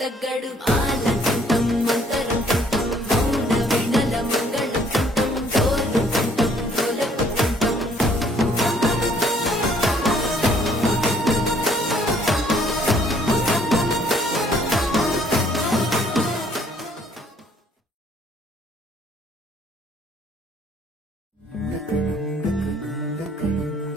తగ్గడు ఆలంటం మంతరం మౌన వినల మంగళం తోలు తోలకు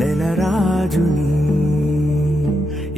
నెలరాజుని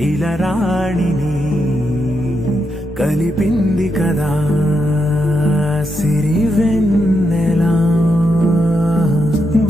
ఇలరాణిని కలిపింది కదా సిరివెన్నెలా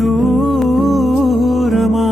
దూరమా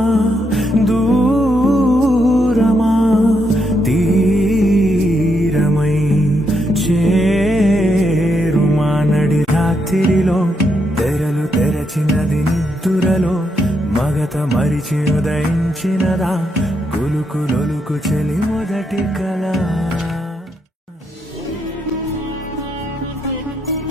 దూరమా తీరమై చేరుమా నడి రాత్రిలో తెరలు తెరచినది నిద్దురలో మగత మరిచి ఉదయించినదా కులుకులొలుకు చెలి మొదటి కళ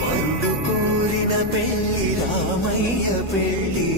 వరుడు కోరిన పెళ్లి రామయ్య పెళ్లి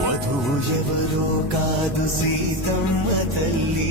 వధువు ఎవరో కాదు సీతమ్మ తల్లి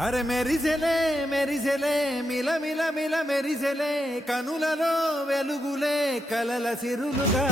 అరే మెరిసెలే మెరిసెలే మిల మిల మిల మెరిసెలే కనులలో వెలుగులే కలల సిరులుగా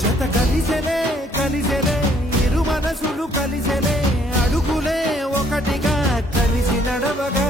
జత కలిసెలే కలిసెలే ఇరు మనసులు కలిసెలే అడుగులే ఒకటిగా కలిసి నడవగా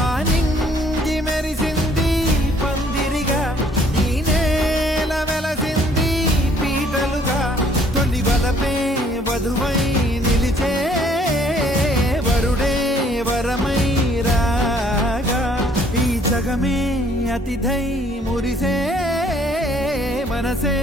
ఆ నింగి మెరిసింది పందిరిగా ఈ నేల వెలసింది పీటలుగా తొలి వలపే వధువై నిలిచే వరుడే వరమై రాగా అతిథై మురిసే మనసే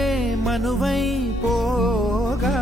మనువై పోగా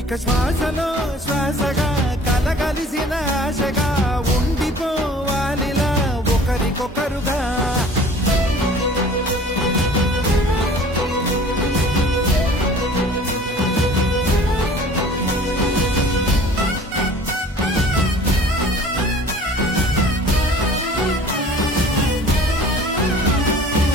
ఇక శ్వాసలో శ్వాసగా కలగలిసిన ఆశగా ఉండిపోవాలిలా ఒకరికొకరుగా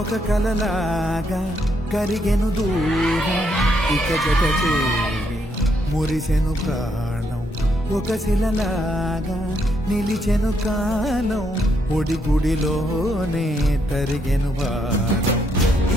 ఒక కలలాగా కరిగెను దూరం ఇక జత చేరి మురిసెను ప్రాణం ఒక శిలలాగా నిలిచెను కాలం ఒడిగుడిలోనే తరిగెను వారం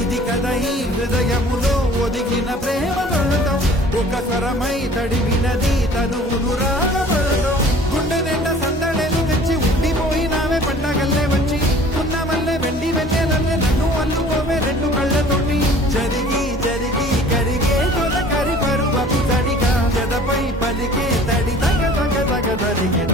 ఇది కదా ఈ హృదయములో ఒదిగిన ప్రేమ పడటం ఒక స్వరమై తడివినది తనువును రాగపడటం గుండె నిండా సందడేలు తెచ్చి ఉండిపోయినావే పండగల్లే వచ్చి ఉన్న మల్లె వెండి వెన్నెలల్లే నన్ను అల్లుకోవే రెండు కళ్ళతోటి జరిగి జరిగి కరిగే తొలకరి పరువపు తడిగా జదపై పలికే తడి తగ తగ తగ తరిగిన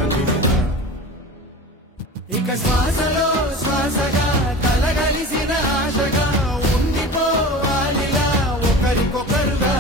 ఇక శ్వాసలో శ్వాసగా కలగలిసిన ఆశగా ఉండిపోవాలిలా ఒకరికొకరుగా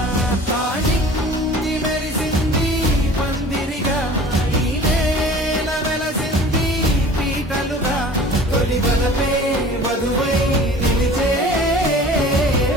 ఆడింది మెరిసింది పందిరిగా ఈ నేల వెలసింది పీటలుగా తొలి వలపే వధువై నిలిచే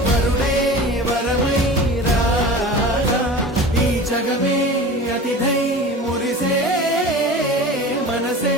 వరుడే వరమై రాగా ఈ జగమే అతిథై మురిసే మనసే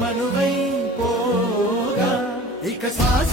మనువై పోగా ఇక శ్వాస